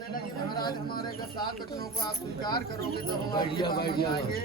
कहने लगी महाराज हमारे अगर 7 बचनों को आप स्वीकार करोगे तो हम आपके बामन लाएंगे,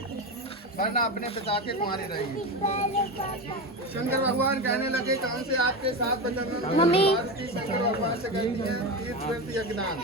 वरना अपने पिता के कुंवारे रहेंगे। शंकर भगवान कहने लगे कौन से आपके 7 वचन? पार्वती शंकर भगवान से कहती है तीर्थ व्रत यज्ञदान,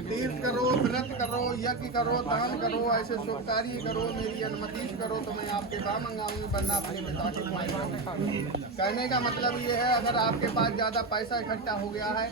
तीर्थ करो, व्रत करो, यज्ञ करो, दान करो, ऐसे शुभ कार्य करो, मेरी अनुमति करो तो मैं आपके बाम मंगाऊंगी, वरना अपने पिता के कुंवारे रहूंगी। कहने का मतलब ये है अगर आपके पास ज़्यादा पैसा इकट्ठा हो गया है,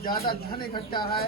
ज़्यादा धन इकट्ठा है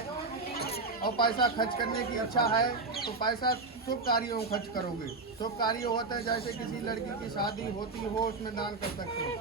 और पैसा खर्च करने की इच्छा है तो पैसा शुभ कार्यों में खर्च करोगे। शुभ कार्य होते हैं जैसे किसी लड़की की शादी होती हो उसमें दान कर सकते हो,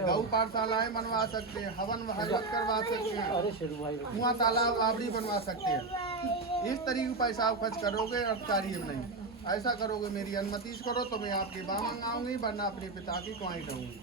गौ पाठशालाएँ बनवा सकते हैं, हवन हजरत करवा सकते हैं, कुआं तालाब बावड़ी बनवा सकते हैं। इस तरीके पैसा आप खर्च करोगे अर्थ कार्य में नहीं। ऐसा करोगे मेरी अनुमति करो तो मैं आपके बाम मंगाऊंगी, वरना अपने पिता की कुंवारी रहूंगी।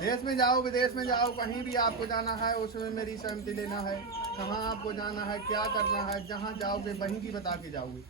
देश में जाओ विदेश में जाओ, कहीं भी आपको जाना है उसमें मेरी सहमति लेना है। कहाँ आपको जाना है, क्या करना है, जहाँ जाओगे वहीं की बता के जाओगे।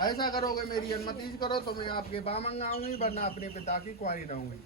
ऐसा करोगे मेरी अनुमति करो तो मैं आपके बाम मंगाऊंगी, वरना अपने पिता की कुंवारी रहूंगी।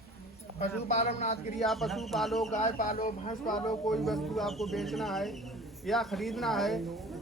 पशुपालन नाथ क्रिया, पशु पालो, गाय पालो, भैंस पालो, कोई वस्तु आपको बेचना है या खरीदना है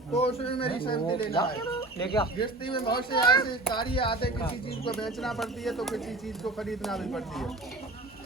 तो उसमें मेरी सहमति लेना है। गृहस्थी में बहुत से ऐसे कार्य आते, किसी चीज़ को बेचना पड़ती है तो किसी चीज़ को खरीदना भी पड़ती है,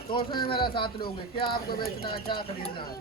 तो उसमें मेरा साथ लोगे। क्या आपको बेचना है, क्या खरीदना है,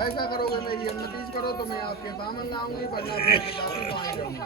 ऐसा करोगे मेरी अनुमति करो तो मैं आपके बाम मंगाऊंगी, वरना अपने पिता की कुंवारी रहूंगी।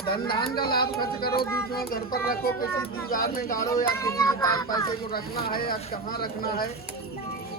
धन धान का लाभ खर्च करो, दूसरों घर पर रखो, किसी दीवार में गाड़ो या किसी के पास पैसे को रखना है या कहाँ रखना है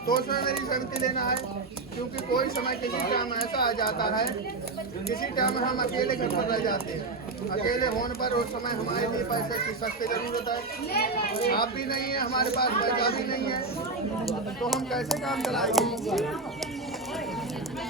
तो उसमें मेरी सहमति लेना है। क्योंकि कोई समय किसी टाइम ऐसा आ जाता है, किसी टाइम हम अकेले घर पर रह जाते हैं। अकेले होने पर उस समय हमारे लिए पैसे की सख्त जरूरत है, आप भी नहीं है, हमारे पास पैसा भी नहीं है, तो हम कैसे काम चलाएंगे?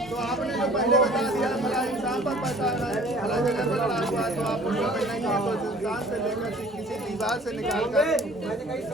तो आपने जो पहले बता दिया फला इंसान पर पैसा है, फला जगह पर लड़ा हुआ है, तो आप उसमें नहीं है तो इंसान से लेकर किसी दीवार से निकाल कर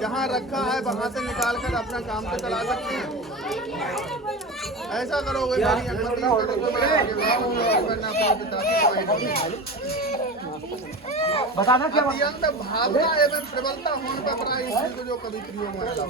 जहाँ रखा है वहाँ से निकाल कर अपना काम तो चला सकते हैं। ऐसा करोगे मेरी अनुमति करो तो मैं आपके वरना अपने पिता की कुंवारी बताना क्या अत्यंत भावना एवं प्रबलता होने पर प्राय स्त्री को जो कभी प्रिय महिला।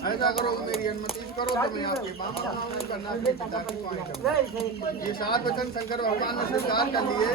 ऐसा करोगे मेरी अनुमति करो तो मैं आपके बाम मंगाऊंगी, वरना अपने पिता की कुंवारी रहूंगी। ये 7 वचन शंकर भगवान ने स्वीकार कर लिए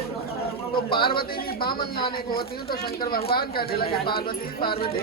तो पार्वती जी बाम मंगाने को होती है तो शंकर भगवान कहने लगे पार्वती पार्वती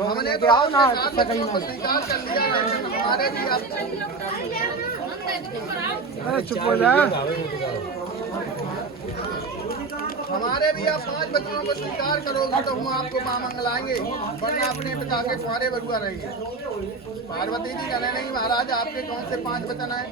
हमने तो 7 वचनों को स्वीकार कर लिया, लेकिन हमारे भी आप चुप हो जा, हमारे भी आप 5 बच्चों को स्वीकार करोगे तो हम आपको बाम मंगलाएंगे, वरना अपने पिता के कुंवारे बरुआ रहेंगे। पार्वती जी कहने नहीं महाराज आपके कौन से 5 वचन हैं?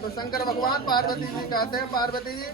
तो शंकर भगवान पार्वती जी कहते हैं पार्वती जी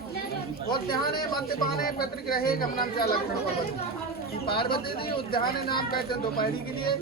उद्याने मद्यपाने पितृगृहे गमनम च लक्षण। पार्वती जी उद्याने नाम कहते हैं दोपहरी के लिए,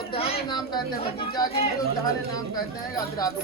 उद्याने नाम कहते हैं बगीचा के लिए, उद्याने नाम कहते हैं रात।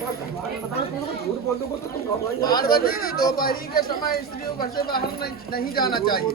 पार्वती जी दोपहरी के समय स्त्रियों घर से बाहर नहीं जाना चाहिए,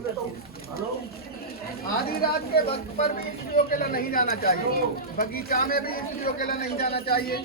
आधी रात के वक्त पर भी स्त्रियों के लिए नहीं जाना चाहिए, बगीचा में भी स्त्रियों के लिए नहीं जाना चाहिए।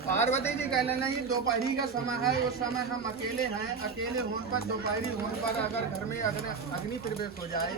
पार्वती जी कहने नहीं दोपहरी का समय है, उस समय हम अकेले हैं, अकेले होने पर दोपहरी होने पर अगर घर में अग्नि प्रवेश हो जाए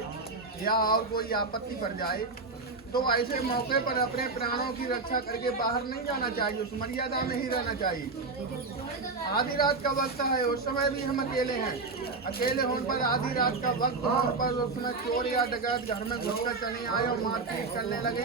या और कोई आपत्ति पड़ जाए तो ऐसे मौके पर अपने प्राणों की रक्षा करके बाहर नहीं जाना चाहिए, उस मर्यादा में ही रहना चाहिए। आधी रात का वक्त है, उस समय भी हम अकेले हैं, अकेले होने पर आधी रात का वक्त होने पर उसमें चोर या डकैत घर में घुसकर चले आए और मारपीट करने लगे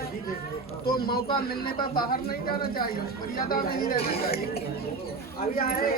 तो मौका मिलने पर बाहर नहीं जाना चाहिए, उस मर्यादा में ही रहना चाहिए।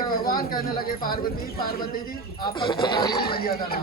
भगवान कहने लगे पार्वती जी आपत्ति मर्यादा ना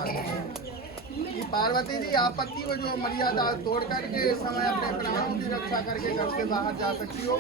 कि पार्वती जी आपत्ति को जो मर्यादा तोड़ करके इस समय अपने प्राणों की रक्षा करके घर से बाहर जा सकती हो,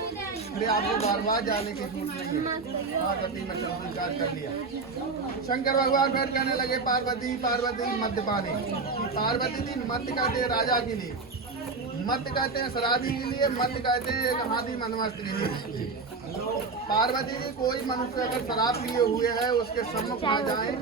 फिर आपको बार बार जाने की जरूरत नहीं है। पार्वती ने स्वीकार कर लिया। शंकर भगवान फिर कहने लगे पार्वती मद्यपाने। पार्वती जी मद्य कहते हैं राजा के लिए, मद्य कहते हैं शराबी के लिए, मद्य कहते हैं एक हाथी मनमस्त के लिए। पार्वती जी कोई मनुष्य अगर शराब लिए हुए है उसके सम्मुख ना जाए,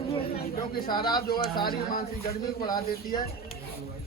क्योंकि शराब जो है सारी मानसिक गर्मी को बढ़ा देती है,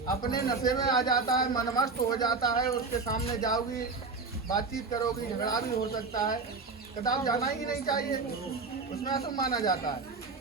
अपने नशे में आ जाता है, मनमस्त हो जाता है, उसके सामने जाओगी बातचीत करोगी झगड़ा भी हो सकता है, कदाप जाना ही नहीं चाहिए, उसमें अशुभ माना जाता है।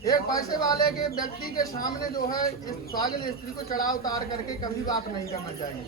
एक पैसे वाले के व्यक्ति के सामने जो है इस पागल स्त्री को चढ़ा उतार करके कभी बात नहीं करना चाहिए,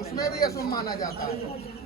उसमें भी अशुभ माना जाता है।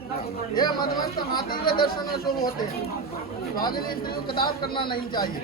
ये मदवंत हाथी के दर्शन शुभ होते हैं, स्वागिनी स्त्री को किताब करना नहीं चाहिए।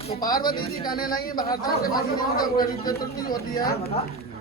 तो पार्वती जी कहने लगी भारत के महीने में जब गणेश चतुर्थी होती है,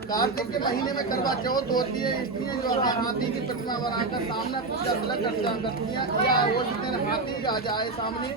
कार्तिक के महीने में करवा चौथ होती है, स्त्रियां जो है हाथी की प्रतिमा बनाकर सामने पूजा तिलक करती हैं, या वो जिस दिन हाथी आ जाए सामने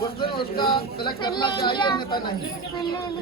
उस दिन उसका तिलक करना चाहिए, अन्यथा नहीं।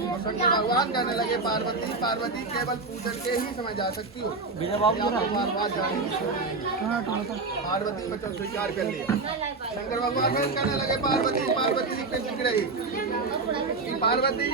और शंकर भगवान कहने लगे पार्वती केवल पूजन के ही समय जा सकती हो, पार्वती वचन स्वीकार कर लिया। शंकर भगवान फिर कहने लगे पार्वती कृष्ण रही कि पार्वती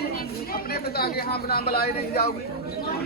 अपने पिता के यहाँ बिना बुलाए नहीं जाओगी,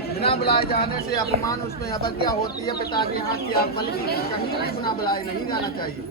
बिना बुलाए जाने से अपमान उसमें अवज्ञा होती है। पिता के यहाँ की आप बल्कि कहीं भी बिना बुलाए नहीं जाना चाहिए।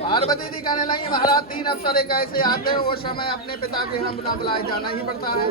पार्वती जी कहने लगी महाराज 3 अवसर एक ऐसे आते हैं, वो समय अपने पिता के यहाँ बिना बुलाए जाना ही पड़ता है।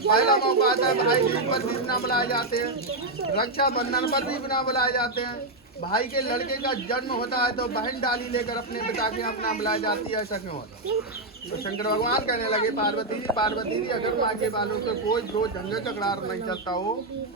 पहला मौका आता है भाई दूज पर भी बिना बुलाए जाते हैं, रक्षाबंधन पर भी बिना बुलाए जाते हैं, भाई के लड़के का जन्म होता है तो बहन डाली लेकर अपने पिता के यहाँ बिना बुलाई जाती है, ऐसा क्यों होता? तो शंकर भगवान कहने लगे पार्वती जी अगर माँ के बालों से कोई दो झंझट झगड़ा नहीं चलता हो,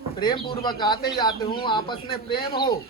प्रेम पूर्वक आते जाते हो, आपस में प्रेम हो,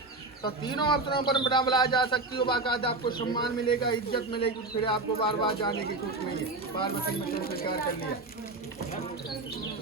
तो तीनों अवसरों पर बिना बुलाया जा सकती हो, बाकायदा आपको सम्मान मिलेगा, इज्जत मिलेगी, फिर आपको बार बार जाने की छूट नहीं है। पार्वती ने स्वीकार कर लिया।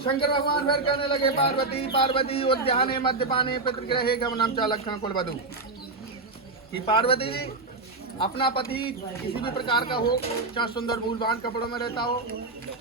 शंकर भगवान फिर कहने लगे पार्वती उद्याने मद्यपाने पितृगृहे गमनम च लक्षण कुलवधू कि पार्वती जी अपना पति किसी भी प्रकार का हो, चाहे सुंदर मूलवान कपड़ों में रहता हो,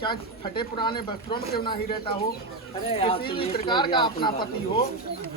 चाहे फटे पुराने वस्त्रों में क्यों नहीं रहता हो, किसी भी प्रकार का अपना पति हो,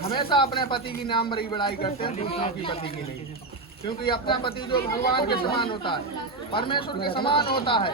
हमेशा अपने पति की नाम बड़ी बड़ाई करते हैं, दूसरों की पति की नहीं। क्योंकि अपना पति जो भगवान के समान होता है, परमेश्वर के समान होता है,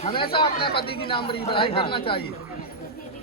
हमेशा अपने पति की नाम बड़ी बड़ाई करना चाहिए।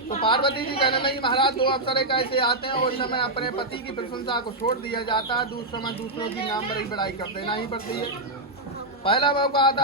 तो पार्वती जी कहने लगी महाराज 2 अवसर एक ऐसे आते हैं, उस समय अपने पति की प्रशंसा को छोड़ दिया जाता है, दूसरे समय दूसरों की नाम बड़ी बड़ाई कर देना ही पड़ती है। पहला मौका आता